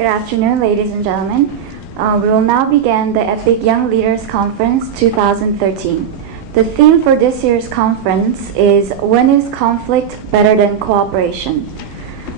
Good afternoon, ladies and gentlemen. We will now begin the EPIK Young Leaders Conference 2013. The theme for this year's conference is When is Conflict Better Than Cooperation?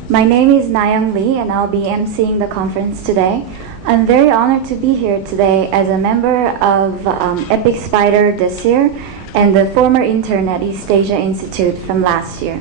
My name is Nayoung Lee and I'll be emceeing the conference today. I'm very honored to be here today as a member of EPIK Spiders this year and the former intern at East Asia Institute from last year.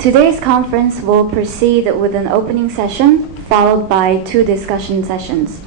Today's conference will proceed with an opening session followed by 2 discussion sessions.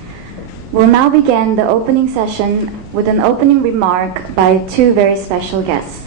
We'll now begin the opening session with an opening remark by 2 very special guests.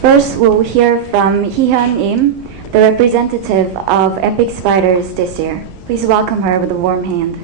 First, we'll hear from Hee-hyun Im, the representative of EPIK Spiders this year. Please welcome her with a warm hand.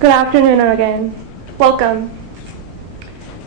Good afternoon again. Welcome.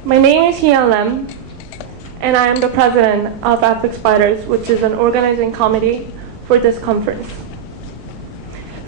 My name is Hee-hyun Lim, and I am the president of EPIK Spiders, which is an organizing committee for this conference.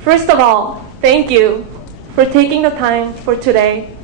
First of all, thank you for taking the time for today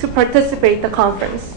to participate in the conference.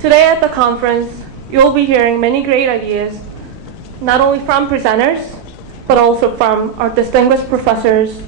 Today at the conference, you'll be hearing many great ideas, not only from presenters, but also from our distinguished professors,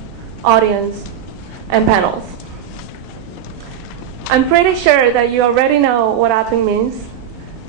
audience, and panels. I'm pretty sure that you already know what EPIK means,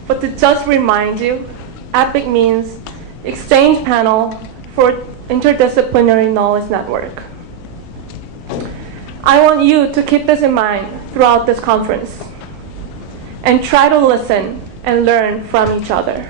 but to just remind you, EPIK means Exchange Panel for Interdisciplinary Knowledge Network. I want you to keep this in mind throughout this conference and try to listen and learn from each other.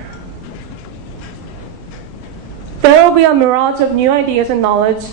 There will be a mirage of new ideas and knowledge,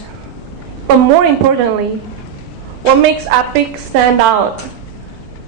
but more importantly, what makes EPIK stand out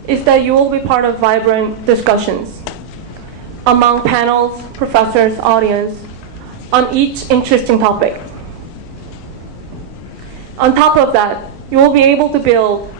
is that you will be part of vibrant discussions among panels, professors, audience, on each interesting topic. On top of that, you will be able to build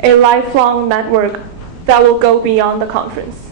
a lifelong network that will go beyond the conference.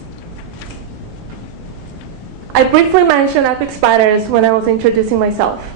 I briefly mentioned EPIK Spiders when I was introducing myself.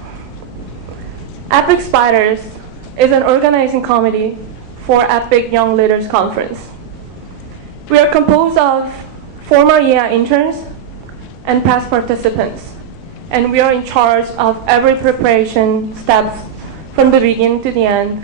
EPIK Spiders is an organizing committee for EPIK Young Leaders Conference. We are composed of former EA interns and past participants, and we are in charge of every preparation steps from the beginning to the end.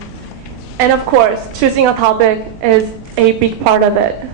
And of course, choosing a topic is a big part of it.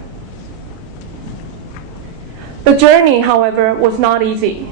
The journey, however, was not easy.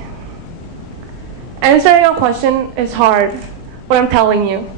Answering a question is hard, but I'm telling you,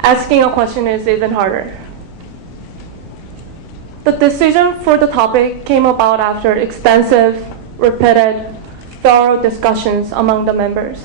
asking a question is even harder. The decision for the topic came about after extensive, repeated, thorough discussions among the members.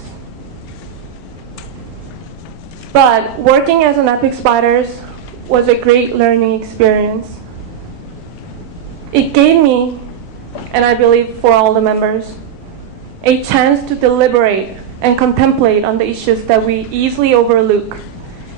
But working as an EPIK Spiders was a great learning experience. It gave me, and I believe for all the members, a chance to deliberate and contemplate on the issues that we easily overlook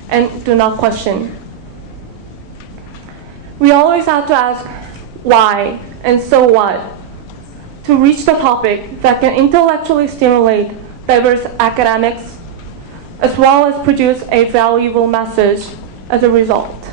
and do not question. We always have to ask why and so what to reach the topic that can intellectually stimulate diverse academics, as well as produce a valuable message as a result.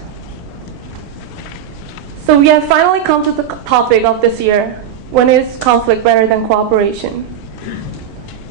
So we have finally come to the topic of this year, when is conflict better than cooperation?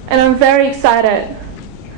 And I'm very excited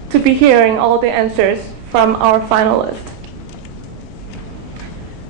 to be hearing all the answers from our finalists.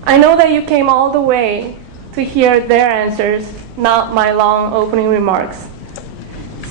I know that you came all the way to hear their answers, not my long opening remarks.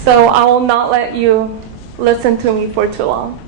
So I will not let you listen to me for too long.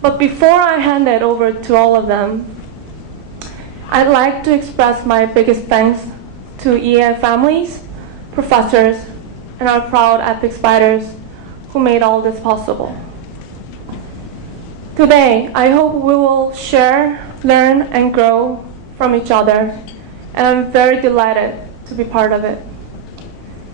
But before I hand it over to all of them, I'd like to express my biggest thanks to EA families, professors, and our proud EPIK Spiders who made all this possible. Today, I hope we will share, learn, and grow from each other, and I'm very delighted to be part of it.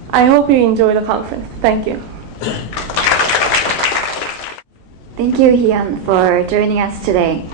I hope you enjoy the conference. Thank you. Thank you, Hee-hyun, for joining us today.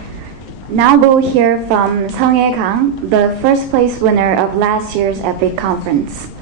Now we'll hear from Sung-hae Kang, the first place winner of last year's EPIK conference.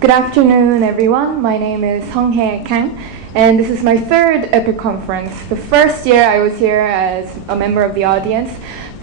Good afternoon, everyone. My name is Sung-hae Kang, and this is my 3rd EPIK conference. The first year I was here as a member of the audience.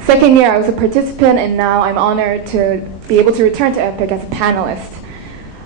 Second year I was a participant, and now I'm honored to be able to return to EPIK as a panelist.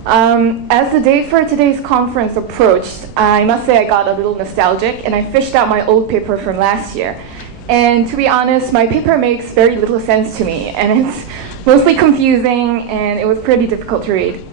As the date for today's conference approached, I must say I got a little nostalgic and I fished out my old paper from last year. And to be honest, my paper makes very little sense to me, and it's mostly confusing and it was pretty difficult to read.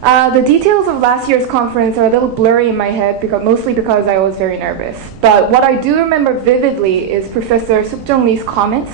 The details of last year's conference are a little blurry in my head, mostly because I was very nervous. But what I do remember vividly is Professor Suk-jung Lee's comments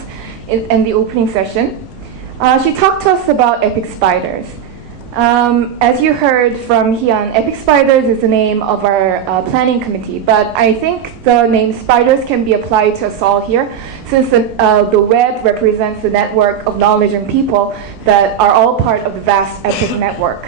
in the opening session. She talked to us about EPIK Spiders. As you heard from Hyun, EPIK Spiders is the name of our planning committee, but I think the name Spiders can be applied to us all here, since the web represents the network of knowledge and people that are all part of the vast EPIK network.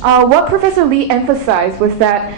What Professor Lee emphasized was that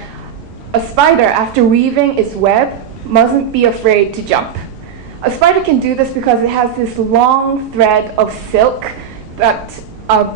a spider, after weaving its web, mustn't be afraid to jump. A spider can do this because it has this long thread of silk that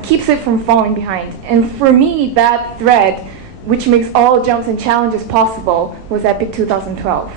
keeps it from falling behind. And for me, that thread, which makes all jumps and challenges possible, was EPIK 2012.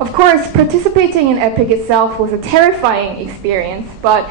Of course, participating in EPIK itself was a terrifying experience, but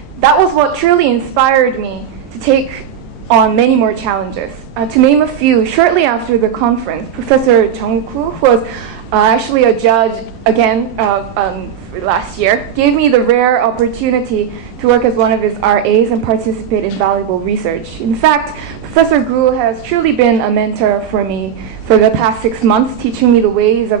that was what truly inspired me to take on many more challenges. To name a few, shortly after the conference, Professor Jung-koo, who was actually a judge again last year, gave me the rare opportunity to work as one of his RAs and participate in valuable research. In fact, Professor Gu has truly been a mentor for me for the past 6 months, teaching me the ways of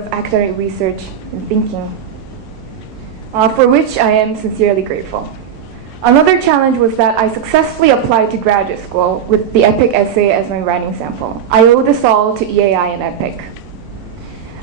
academic research and thinking, for which I am sincerely grateful. Another challenge was that I successfully applied to graduate school with the EPIK essay as my writing sample. I owe this all to EAI and EPIK.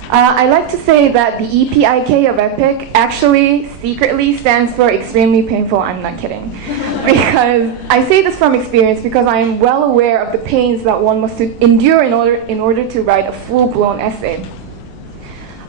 I like to say that the EPIK of EPIK actually secretly stands for extremely painful. I'm not kidding. Because I say this from experience because I am well aware of the pains that one must endure in order to write a full-blown essay.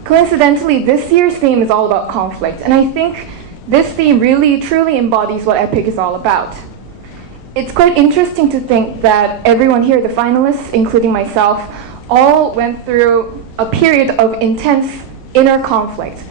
Coincidentally, this year's theme is all about conflict, and I think this theme really truly embodies what EPIK is all about. It's quite interesting to think that everyone here, the finalists, including myself, all went through a period of intense inner conflict,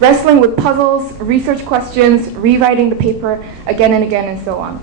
wrestling with puzzles, research questions, rewriting the paper again and again, and so on.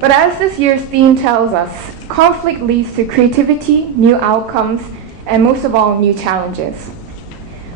But as this year's theme tells us, conflict leads to creativity, new outcomes, and most of all, new challenges.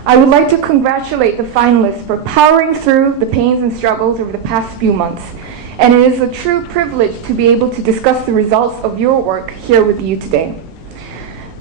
I would like to congratulate the finalists for powering through the pains and struggles over the past few months, and it is a true privilege to be able to discuss the results of your work here with you today.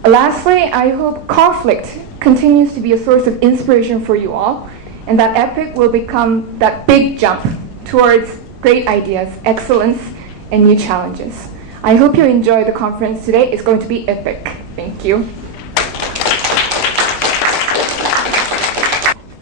Lastly, I hope conflict continues to be a source of inspiration for you all, and that EPIK will become that big jump towards great ideas, excellence, and new challenges. I hope you enjoy the conference today. It's going to be epic. Thank you.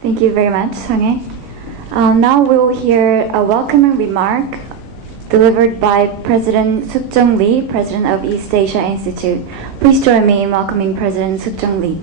Thank you very much, Sang-hye. Now we'll hear a welcoming remark delivered by President Suk-jung Lee, President of East Asia Institute. Please join me in welcoming President Suk-jung Lee.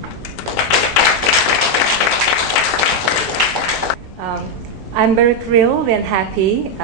I'm very thrilled and happy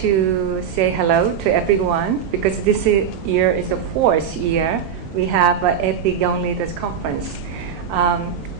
to say hello to everyone because this year is the 4th year we have EPIK Young Leaders Conference.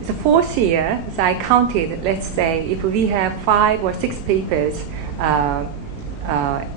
It's the 4th year, so I counted, let's say, if we have 5 or 6 papers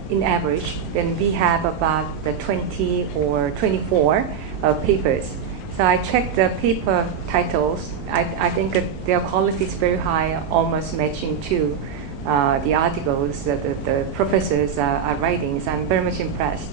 in average, then we have about 20 or 24 papers. So I checked the paper titles. I think that their quality is very high, almost matching to the articles that the professors are writing. So I'm very much impressed.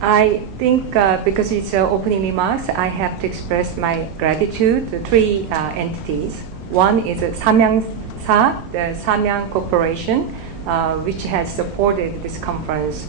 I think because it's opening remarks, I have to express my gratitude to 3 entities. One is Samyangsa, the Samyang Corporation, which has supported this conference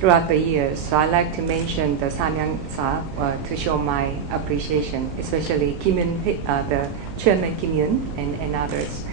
throughout the years. So I'd like to mention the Samyangsa to show my appreciation, especially Kim Yun, the Chairman Kim Yun and others.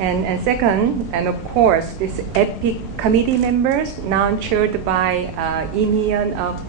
And second, and of course, this EPIK committee members, now chaired by Im Hee-yeon of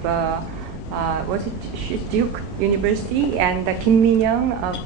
Duke University, and Kim Min-young of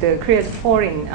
the Korea's Foreign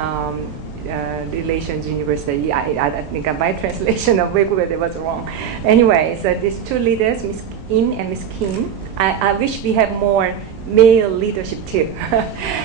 Relations University. I think my translation of Weibo was wrong. Anyway, so these 2 leaders, Ms. In and Ms. Kim, I wish we have more male leadership too.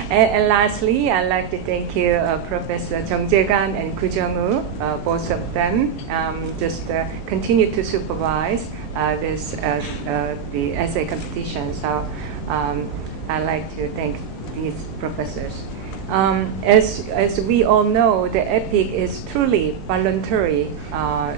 And lastly, I'd like to thank you, Professor Jung Jae-gan and Koo Jung-woo, both of them, just continue to supervise the essay competition. So I'd like to thank these professors. As we all know, the EPIK is truly voluntary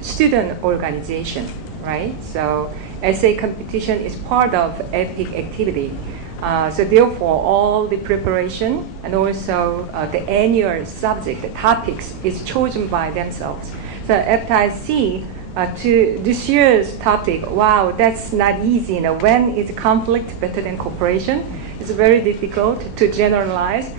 student organization, right? So essay competition is part of EPIK activity. So therefore, all the preparation and also the annual subject, the topics, is chosen by themselves. So after I see to this year's topic, wow, that's not easy. You know, when is conflict better than cooperation? It's very difficult to generalize.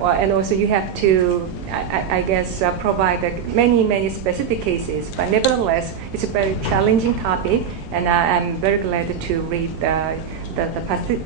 And also you have to, I guess, provide many specific cases. But nevertheless, it's a very challenging topic, and I'm very glad to read the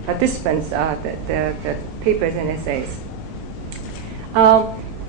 participants, the papers and essays.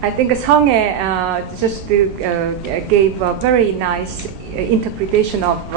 I think Seong-hae just gave a very nice interpretation of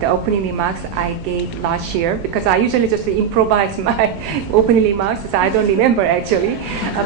the opening remarks I gave last year, because I usually just improvise my opening remarks, so I don't remember actually.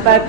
But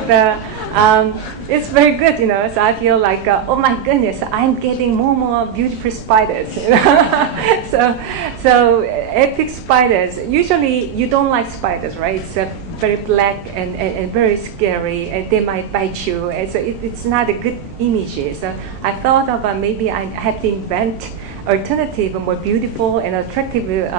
it's very good, you know, so I feel like, oh my goodness, I'm getting more beautiful spiders. You know? so EPIK spiders, usually you don't like spiders, right? It's very black and very scary, and they might bite you, and so it's not a good image. So I thought of maybe I have to invent alternative, more beautiful and attractive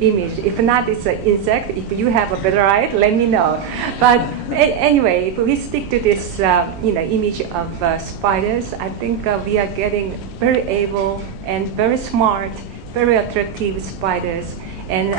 image. If not, it's an insect. If you have a better idea, let me know. But anyway, if we stick to this image of spiders, I think we are getting very able and very smart, very attractive spiders. And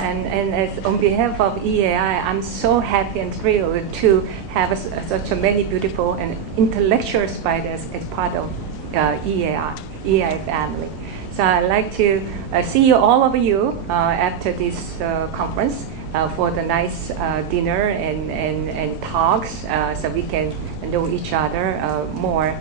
as on behalf of EAI, I'm so happy and thrilled to have such a many beautiful and intellectual spiders as part of EAI family. So I'd like to see you, all of you, after this conference for the nice dinner and talks, so we can know each other more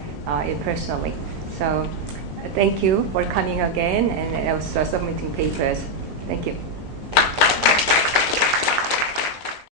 personally. So thank you for coming again and also submitting papers. Thank you.